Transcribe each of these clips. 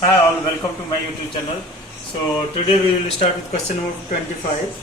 Hi all, welcome to my YouTube channel. So today we will start with question number 25.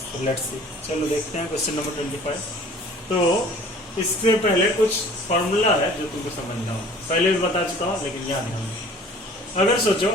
So let's see. चलो देखते हैं question number 25. तो इससे पहले कुछ फॉर्मूला है जो तुमको समझना हो. पहले भी बता चुका हूँ लेकिन याद है. अगर सोचो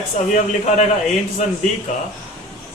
x अवयव लिखा रहेगा a इंटू b का,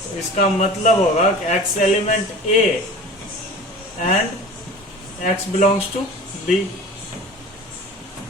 तो इसका मतलब होगा कि x element a and x belongs to b.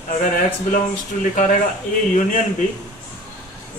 अगर x बिलोंग्स टू लिखा रहेगा a यूनियन b,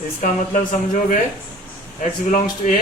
इसका मतलब समझोगे x बिलोंग्स टू a,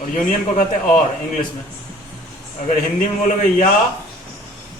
और यूनियन को कहते हैं और इंग्लिश में. अगर हिंदी में बोलोगे या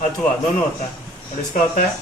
अथवा दोनों होता है, और इसका होता है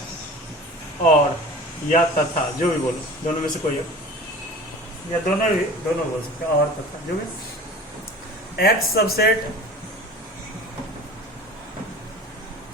और या तथा, जो भी बोलो दोनों में से कोई हो, या दोनों बोल सकते हैं, और तथा जो भी. x सबसेट,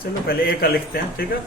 चलो पहले a का लिखते हैं, ठीक है.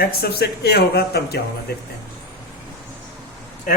x सबसेट a होगा तब क्या होगा देखते हैं.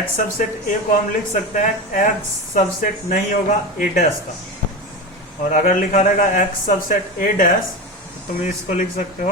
x सबसेट a को हम लिख सकते हैं x सबसेट नहीं होगा a डैश का, और अगर लिखा रहेगा x सबसेट a डैश, तुम इसको लिख सकते हो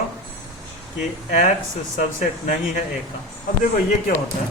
कि x सबसेट नहीं है a का. अब देखो ये क्या होता है.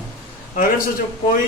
अगर सोचो कोई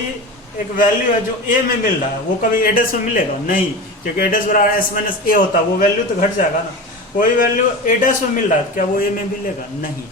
एक वैल्यू है जो a में मिल रहा है, वो कभी a डैश में मिलेगा नहीं, क्योंकि a डैश बराबर s माइनस a होता है, वो वैल्यू तो घट जाएगा ना. कोई वैल्यू a डैश में मिल रहा है तो क्या वो a में मिलेगा? नहीं.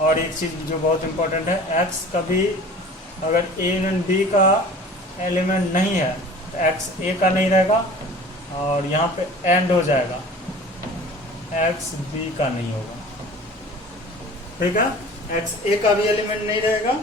और एक चीज जो बहुत इंपॉर्टेंट है, x कभी अगर a एंड b का एलिमेंट नहीं है तो x a का नहीं रहेगा, और यहाँ पे एंड हो जाएगा, x b का नहीं होगा. ठीक है, x a का भी एलिमेंट नहीं रहेगा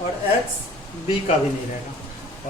और x b का भी नहीं रहेगा.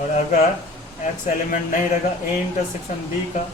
और अगर x एलिमेंट नहीं रहेगा a इंटरसेक्शन b का,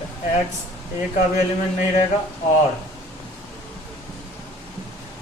तो x a का भी एलिमेंट नहीं रहेगा. और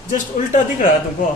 जस्ट उल्टा दिख रहा है तुमको.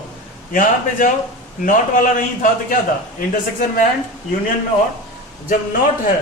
यहाँ पे जब नॉट वाला नहीं था तो क्या था? इंटरसेक्शन में एंड, यूनियन में और. जब नॉट है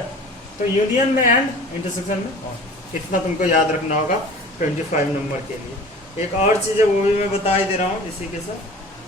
तो यूनियन में एंड, इंटरसेक्शन में और. इतना तुमको याद रखना होगा 25 नंबर के लिए. एक और चीज है वो भी मैं बता ही दे रहा हूँ इसी के साथ,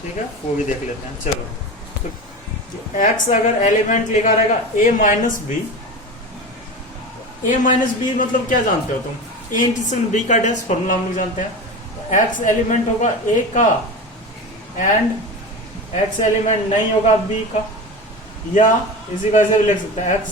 ठीक है, वो भी देख लेते हैं. चलो, तो एक्स अगर एलिमेंट लिखा रहेगा a minus B, a minus B मतलब क्या जानते हो तुम? a इंटरसेक्शन b का डैश फॉर्मूला हम लोग जानते हैं. x एलिमेंट होगा a का एंड x एलिमेंट नहीं होगा b का. या इसी वजह से भी लिख सकते हैं, x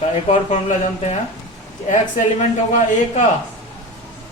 का एक और फॉर्मूला जानते हैं कि x एलिमेंट होगा a का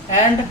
एंड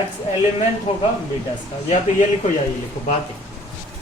x एलिमेंट होगा b डैश का. या तो ये लिखो या ये लिखो, बात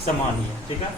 समान ही है. ठीक है,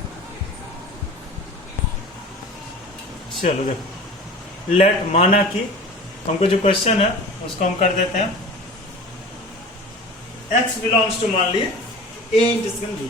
चलो देखो. लेट माना कि हमको जो क्वेश्चन है उसको हम कर देते हैं. x बिलोंग्स टू, मान लिए a इंटरसेक्शन b.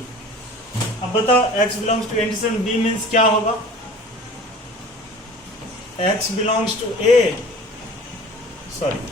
अब बताओ x belongs to intersection b means क्या होगा? x belongs to a,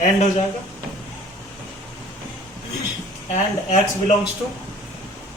and हो जाएगा, and x belongs to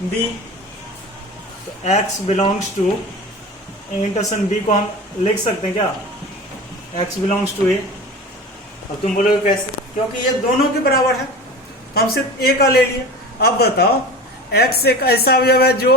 b. तो x belongs to intersection b को हम लिख सकते हैं क्या? x belongs to a. अब तुम बोलोगे कैसे? क्योंकि ये दोनों के बराबर है, तो हम सिर्फ a का ले लिए. अब बताओ, x एक ऐसा अवयव है जो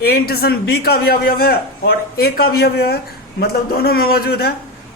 a इंटरसेक्शन b का भी अवयव है और a का भी अवयव है, मतलब दोनों में मौजूद है.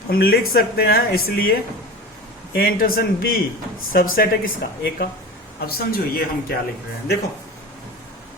हम लिख सकते हैं इसलिए a इंटरसेक्शन b सबसेट है किसका? a का. अब समझो ये हम क्या लिख रहे हैं. देखो,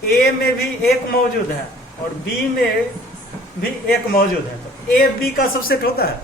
a में भी एक मौजूद है और b में भी एक मौजूद है, तो a b का सबसेट होता है,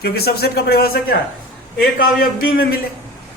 क्योंकि सबसेट का परिभाषा क्या है? a का अवयव b में मिले.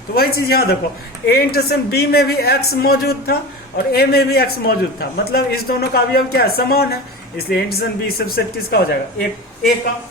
तो वही चीज याद रखो, a इंटरसेक्शन b में भी x मौजूद था और a में भी x मौजूद था, मतलब इस दोनों का अवयव क्या है? समान है. इसलिए इंटरसेक्शन b सबसेट किसका हो जाएगा? एक a का.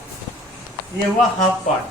ये हुआ हाफ पार्ट.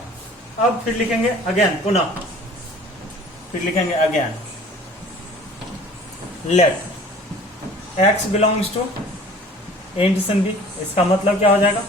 अब फिर लिखेंगे अगेन, पुनः फिर लिखेंगे again. Let x belongs to intersection b. इसका मतलब क्या हो जाएगा?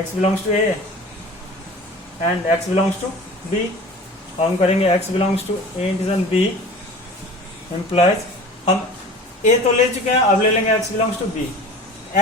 x belongs to a and x belongs to b. हम करेंगे x belongs to a intersection b implies, हम a तो ले चुके हैं, अब ले लेंगे x belongs to b.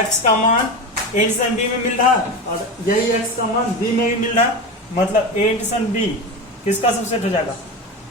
x का मान a इंटरसेक्शन b में मिल रहा है और यही x का मान b में भी मिल रहा है, मतलब a इंटरसेक्शन b किसका सबसेट हो जाएगा?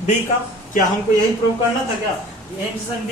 b का. क्या हमको यही प्रूव करना था क्या? a इंटरसेक्शन b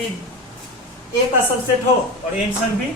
a का सबसेट हो और a इंटरसेक्शन b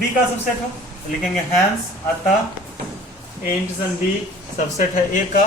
b का सबसेट हो. लिखेंगे हैंस, अतः a इंटरसेक्शन b सबसेट है a का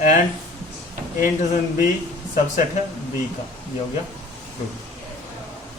and a intersection b subset है b का. ये हो गया प्रूफ.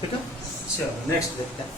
ठीक है, चलो नेक्स्ट देखते हैं।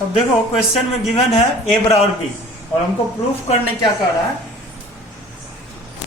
अब देखो क्वेश्चन में गिवन है ए बराबर बी, और हमको प्रूफ करने क्या कर रहा है,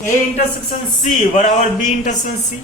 ए इंटरसेक्शन सी बराबर बी इंटरसेक्शन सी,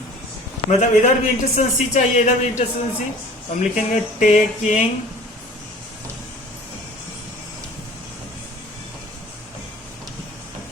मतलब इधर भी इंटरसेक्शन सी चाहिए, इधर भी इंटरसेक्शन सी। हम लिखेंगे taking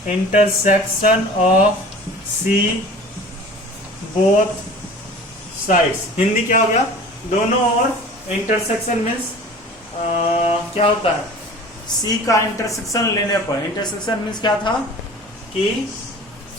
intersection of C both sides. Hindi क्या हो गया, दोनों ओर इंटरसेक्शन मीन्स क्या होता है, सी का इंटरसेक्शन लेने पर, इंटरसेक्शन मीन्स क्या था कि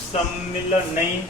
सम्मिलन नहीं,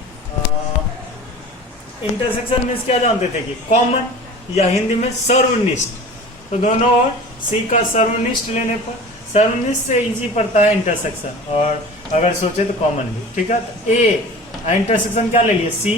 इंटरसेक्शन मीन्स क्या जानते थे कि कॉमन, या हिंदी में सर्वनिष्ठ। तो दोनों ओर सी का सर्वनिष्ठ लेने पर, सर्वनिष्ठ से इजी पड़ता है इंटरसेक्शन, और अगर सोचे तो कॉमन भी, ठीक है। तो ए इंटरसेक्शन क्या ले लिए, सी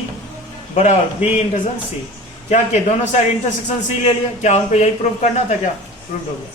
बराबर बी इंटरसेक्शन सी। क्या किया, दोनों साइड इंटरसेक्शन सी ले लिया। क्या हमको यही प्रूव करना था, क्या प्रूव हो गया,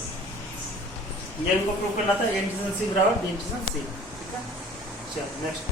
ये हमको प्रूव करना था, इंटरसेक्शन सी बराबर बी इंटरसेक्शन सी, ठीक है। चलो नेक्स्ट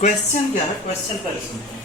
क्वेश्चन क्या है, क्वेश्चन पहले सुनते हैं।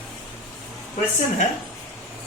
क्वेश्चन है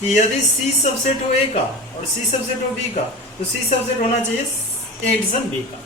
कि यदि सी सबसेट हो ए का और सी सबसेट हो बी का, तो सी सबसेट होना चाहिए ए इंटरसेक्शन बी का।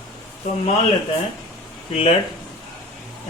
तो हम मान लेते हैं कि लेट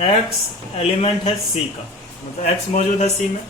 एक्स एलिमेंट है सी का, मतलब एक्स मौजूद है सी में।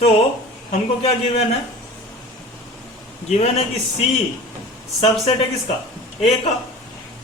तो हमको क्या गिवन है, गिवन है कि सी सबसेट है किसका, ए का।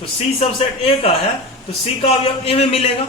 तो सी सबसेट ए का है, तो सी का अवयव ए में मिलेगा।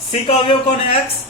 सी का अवयव कौन है, एक्स,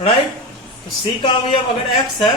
राइट। तो सी का अवयव अगर एक्स है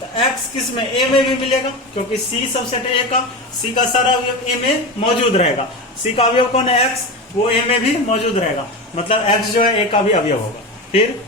तो एक्स किस में, ए में भी मिलेगा, क्योंकि सी सबसेट ए का, सी का सारा अवयव ए में मौजूद रहेगा। सी का अवयव कौन है, एक्स, वो ए में भी मौजूद रहेगा, मतलब एक्स जो है ए का भी अवयव होगा। फिर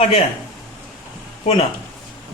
अगेन पुनः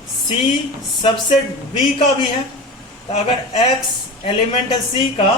सी सबसेट बी का भी है, तो अगर एक्स एलिमेंट है सी का,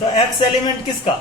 तो एक्स एलिमेंट किसका,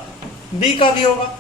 बी का भी होगा,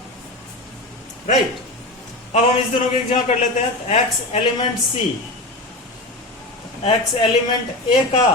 राइट। अब हम इस दोनों को एक जगह कर लेते हैं। एक्स एलिमेंट सी, एक्स एलिमेंट ए का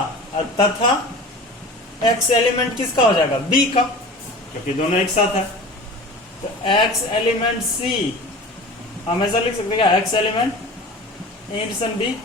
तथा एक्स एलिमेंट किसका हो जाएगा, बी का, क्योंकि दोनों एक साथ है। तो एक्स एलिमेंट सी हम ऐसा लिख सकते हैं, X element A intersection B.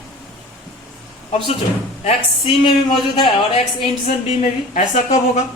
अब सोचो एक्स सी में भी मौजूद है और एक्स ए इंटरसेक्शन बी में भी। ऐसा कब होगा,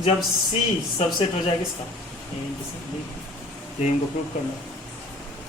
जब सी सबसेट हो जाएगा किसका, ए इंटरसेक्शन बी। ये हमको प्रूव करना है,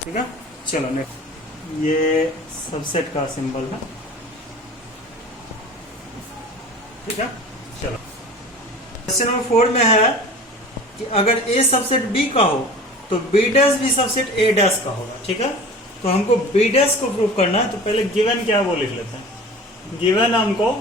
ठीक है। चलो नेक्स्ट, ये सबसेट का सिंबल है, ठीक है। चलो क्वेश्चन नंबर 4 में है कि अगर ए सबसेट बी का हो तो बी डैश भी सबसेट ए डैश का होगा, ठीक है। तो हमको बी डैश को प्रूव करना है, तो पहले गिवन क्या है वो लिख लेते हैं। गिवन हमको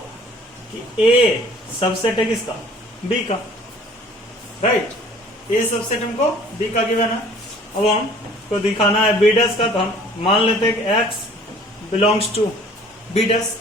कि ए सबसेट है किसका, बी का, राइट। ए सबसेट हमको बी का गिवन है। अब हमको दिखाना है बी डैश का, तो हम मान लेते हैं कि X belongs to B dash,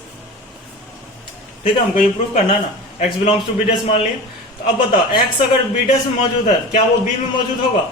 ठीक है। हमको ये प्रूव करना है ना, X belongs to B dash मान लिए। तो अब बताओ एक्स अगर बी डैश में मौजूद है, क्या वो बी में मौजूद होगा,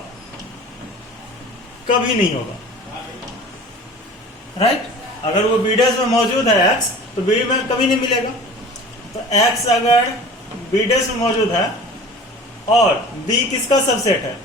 कभी नहीं होगा, राइट। अगर वो बी डैश में मौजूद है एक्स, तो बी में कभी नहीं मिलेगा। तो एक्स अगर बी डैश में मौजूद है और बी किसका सबसेट है,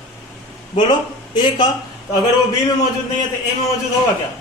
बोलो ए का, तो अगर वो बी में मौजूद नहीं है तो ए में मौजूद होगा क्या,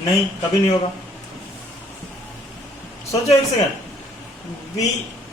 नहीं, कभी नहीं होगा। सोचो एक सेकंड, बी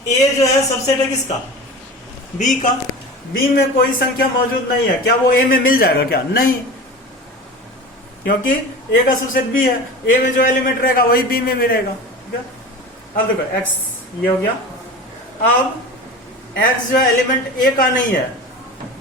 ए जो है सबसेट है किसका, बी का। बी में कोई संख्या मौजूद नहीं है, क्या वो ए में मिल जाएगा क्या, नहीं, क्योंकि ए का सबसेट बी है, ए में जो एलिमेंट रहेगा वही बी में भी रहेगा, ठीक है। अब देखो एक्स ये हो गया। अब एक्स जो एलिमेंट ए का नहीं है,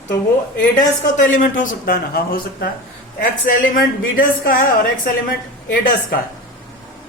तो वो ए डैश का तो एलिमेंट हो सकता है ना, हाँ हो सकता है। एक्स एलिमेंट बी डैश का है और एक्स एलिमेंट ए डैश का है,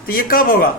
तो ये कब होगा,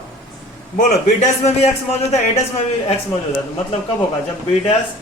बोलो बी डैश में भी एक्स मौजूद है, ए डैश में भी एक्स मौजूद है, तो मतलब कब होगा, जब बी डैश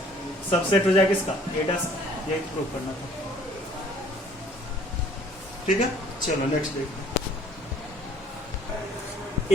सबसेट हो जाए किसका, ए डैश। ये प्रूव करना था, ठीक है। चलो नेक्स्ट देखते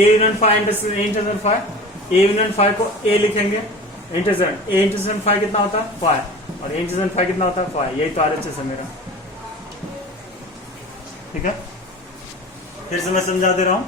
A union 5 intersection 5। A union 5 को ए लिखेंगे, इंटरसेक्शन ए इंटरसेक्शन 5 कितना होता है 5, और ए इंटरसेक्शन 5 कितना होता है 5। यही तो RHS है मेरा, ठीक है। फिर से मैं समझा दे रहा हूं,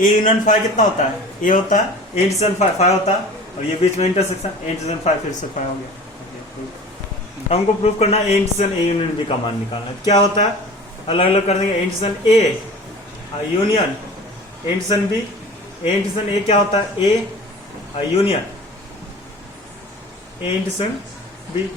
ए यूनियन 5 कितना होता है, ए होता है, ए इंटरसेक्शन 5 होता है, और ये बीच में इंटरसेक्शन ए इंटरसेक्शन 5 फिर से 5 हो गया। हमको प्रूफ करना है A intersection A union B का मान निकालना है। क्या होता है, अलग अलग कर देंगे। Intersection A union intersection B, A intersection A क्या होता है, A union A intersection B.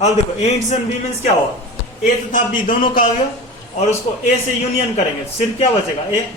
अब देखो ए इंटरसेक्शन बी मीन्स क्या हुआ, ए तथा बी दोनों का हो गया और उसको ए से यूनियन करेंगे, सिर्फ क्या बचेगा ए।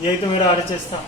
यही तो मेरा RHS था।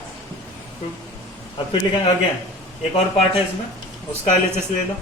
अब फिर लिखेंगे अगेन, एक और पार्ट है इसमें, उसका LHS ले लो।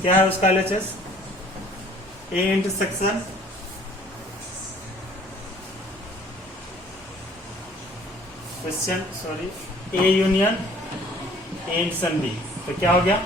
क्या है उसका LHS, A intersection question sorry A union A intersection B. तो क्या हो गया,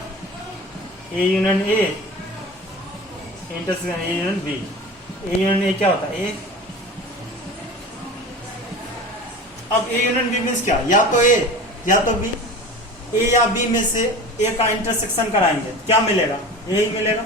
A union A intersection A union B. A union A क्या होता है ए। अब ए यूनियन बी मीन्स क्या, या तो ए या तो बी, ए या बी में से ए का इंटरसेक्शन कराएंगे, क्या मिलेगा, यही मिलेगा,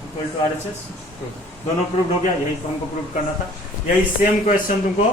इक्वल टू RHS। दोनों प्रूव हो गया, यही तो हमको प्रूव करना था। यही सेम क्वेश्चन तुमको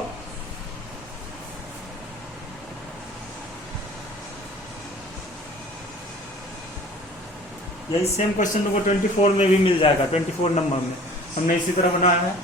यही सेम क्वेश्चन तुमको 24 में भी मिल जाएगा, 24 नंबर में हमने इसी तरह बनाया है।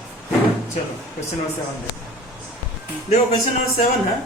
चलो क्वेश्चन नंबर 7 देखो। क्वेश्चन नंबर 7 है,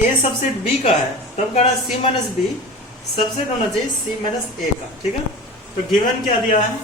ए सबसेट बी का है, तब कह रहा है सी माइनस बी सबसेट होना चाहिए सी माइनस ए का। ठीक है, तो गिवन क्या दिया है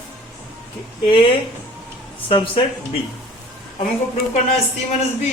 कि ए सबसेट बी। अब हमको प्रूव करना है सी माइनस बी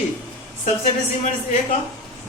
सबसेट है सी माइनस ए का।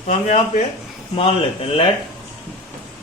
तो हम यहाँ पे मान लेते हैं लेट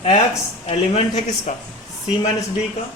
एक्स एलिमेंट है किसका, सी माइनस बी का।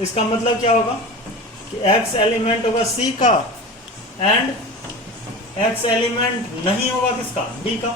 इसका मतलब क्या होगा कि एक्स एलिमेंट होगा सी का एंड एक्स एलिमेंट नहीं होगा किसका, बी का।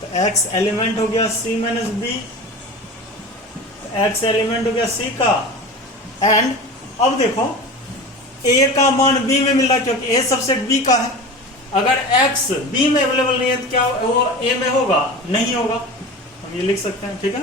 तो एक्स एलिमेंट हो गया सी माइनस बी, एक्स एलिमेंट हो गया सी का एंड अब देखो ए का मान बी में मिल रहा है क्योंकि ए सबसेट बी का है। अगर एक्स बी में अवेलेबल नहीं है तो क्या वो ए में होगा, नहीं होगा। हम ये लिख सकते हैं, ठीक है,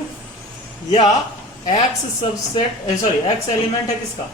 या x subset sorry x element है किसका,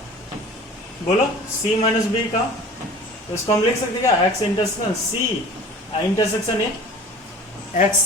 बोलो सी माइनस बी का। तो इसको हम लिख सकते हैं क्या, X intersection C intersection A X.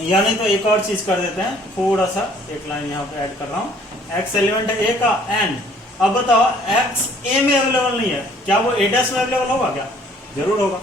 या नहीं तो एक और चीज कर देते हैं, थोड़ा सा एक लाइन यहाँ पे ऐड कर रहा हूं। एक्स एलिमेंट है ए का एंड अब बताओ एक्स ए में अवेलेबल नहीं है, क्या वो ए डैश में अवेलेबल होगा क्या, जरूर होगा।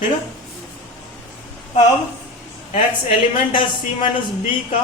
ठीक है, अब एक्स एलिमेंट है सी माइनस बी का,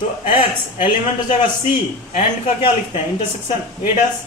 तो एक्स एलिमेंट हो जाएगा सी एंड का क्या लिखते हैं इंटरसेक्शन ए डैश।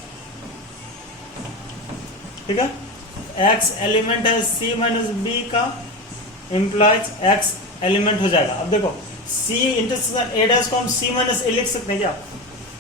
ठीक है, एक्स एलिमेंट है सी माइनस बी का इंप्लाइज एक्स एलिमेंट हो जाएगा। अब देखो सी इंटरसेक्शन ए डैश को हम सी माइनस ए लिख सकते हैं क्या,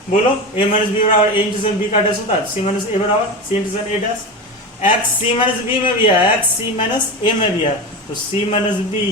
बोलो ए माइनस बी बराबर ए इंटरसेक्शन बी का डैश होता है, सी माइनस ए बराबर C intersection A dash. X C minus B में भी है, एक्स सी माइनस ए में भी है, तो सी माइनस बी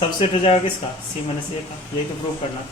सबसेट हो जाएगा किसका, सी माइनस ए का। यही तो प्रूव करना,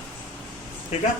ठीक है।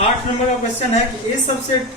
8 नंबर का क्वेश्चन है कि ए सबसेट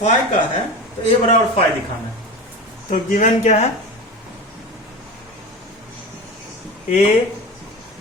फाइव का है तो ए बराबर फाइव दिखाना है। तो गिवन क्या है, ए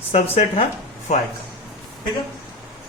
सबसेट है फाइव का। ठीक है,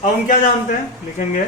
अब हम क्या जानते हैं, लिखेंगे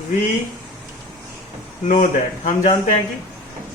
वी नो दैट, हम जानते हैं कि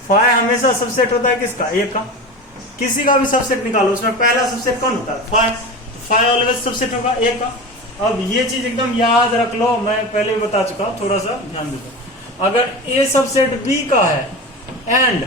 फाइव हमेशा सबसेट होता है किसका, ए का। किसी का भी सबसेट निकालो, उसमें पहला सबसेट कौन होता है, फाइव। फाइव ऑलवेज सबसेट होगा ए का। अब ये चीज एकदम याद रख लो, मैं पहले भी बता चुका हूं, थोड़ा सा ध्यान दो। अगर ए सबसेट बी का है एंड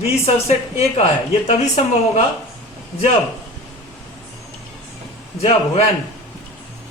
बी सबसेट ए का है, ये तभी संभव होगा जब व्हेन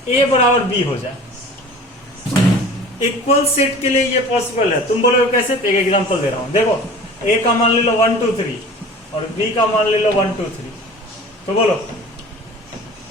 ए बराबर बी हो जाए। इक्वल सेट के लिए ये पॉसिबल है। तुम बोलोगे कैसे, एक एग्जांपल दे रहा हूं। देखो ए का मान ले लो 1 2 3 और बी का मान ले लो 1 2 3। तो बोलो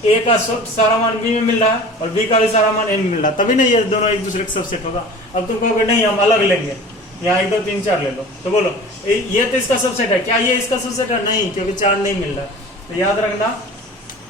ए का सारा मान बी में मिल रहा है और बी का भी सारा मान ए में मिल रहा है, तभी नहीं ये दोनों एक दूसरे के सबसेट होगा। अब तुम कहोगे नहीं हम अलग लेंगे, यहाँ 1 2 3 4 ले लो। तो बोलो ये तो इसका सबसेट है, क्या ये इसका सबसेट है, नहीं, क्योंकि 4 नहीं मिल रहा है। तो याद रखना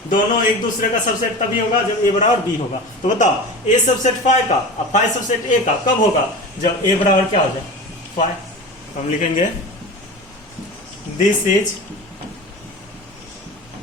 दोनों एक दूसरे का सबसेट तभी होगा जब ए बराबर बी होगा। तो बताओ ए सबसेट फाइव का और फाइव सबसेट ए का कब होगा, जब ए बराबर क्या हो जाए, फाइव। तो हम लिखेंगे this is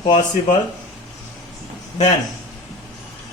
possible then,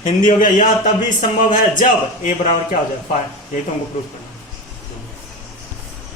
Hindi हो गया यह तभी संभव है जब ए बराबर क्या हो जाए, फाइव। यही तो हमको प्रूफ करना।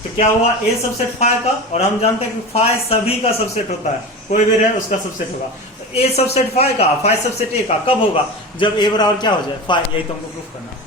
तो क्या हुआ, ए सबसेट फाइव का, और हम जानते हैं कि फाइव सभी का सबसेट होता है, कोई भी रहे उसका सबसेट होगा। तो ए सबसेट फाइव का, फाइव सबसेट ए का कब होगा, जब ए बराबर क्या हो जाए फाइव। यही तो हमको प्रूफ करना है।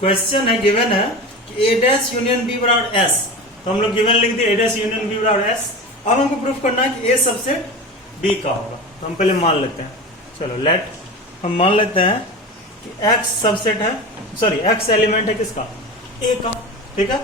क्वेश्चन है, गिवन है कि ए डैश यूनियन बी बराबर एस, तो हम लोग गिवन लिख दिए ए डैश यूनियन बी बराबर एस। अब हमको प्रूफ करना है कि ए सबसेट बी का होगा, तो हम पहले मान लेते हैं। चलो लेट हम मान लेते हैं कि एक्स सबसेट है, सॉरी एक्स एलिमेंट है किसका, ए का, ठीक है।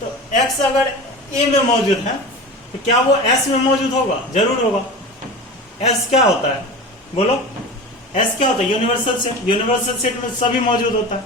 तो x अगर a में मौजूद है तो क्या वो s में मौजूद होगा, जरूर होगा। s क्या होता है बोलो, s क्या होता है, यूनिवर्सल सेट। यूनिवर्सल सेट में सभी मौजूद होता है,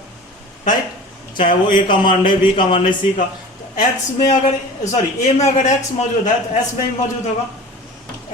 राइट, चाहे वो a का मान रहे, b का मान रहे, c का। तो x में अगर सॉरी a में अगर x मौजूद है तो s में भी मौजूद होगा।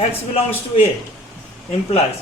x belongs to a implies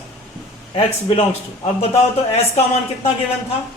x belongs to, अब बताओ तो s का मान कितना गिवन था,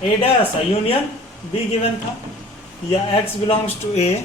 a dash union b given था, या x belongs to a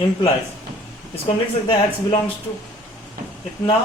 implies इसको हम लिख सकते हैं x बिलोंग्स टू इतना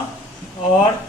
और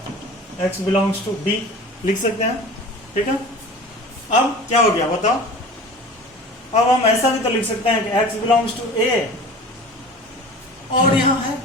x बिलोंग्स टू b लिख सकते हैं, ठीक है। अब क्या हो गया बताओ, अब हम ऐसा भी तो लिख सकते हैं कि x बिलोंग्स टू a और यहां है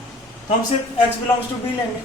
तो हम सिर्फ x बिलोंग्स टू b लेंगे।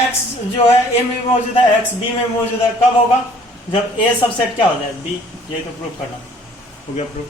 x जो है a में भी मौजूद है, x b में भी मौजूद है, कब होगा, जब a सबसेट क्या हो जाए b। ये तो प्रूफ करना हो गया प्रूफ।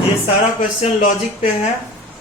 ये सारा क्वेश्चन लॉजिक पे है,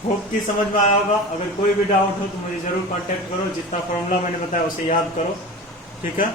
होप की समझ में आया होगा। अगर कोई भी डाउट हो तो मुझे जरूर कांटेक्ट करो, जितना फॉर्मूला मैंने बताया उसे याद करो, ठीक है।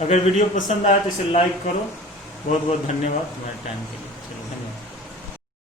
अगर वीडियो पसंद आया तो इसे लाइक करो। बहुत बहुत धन्यवाद तुम्हारे टाइम के लिए। चलो धन्यवाद।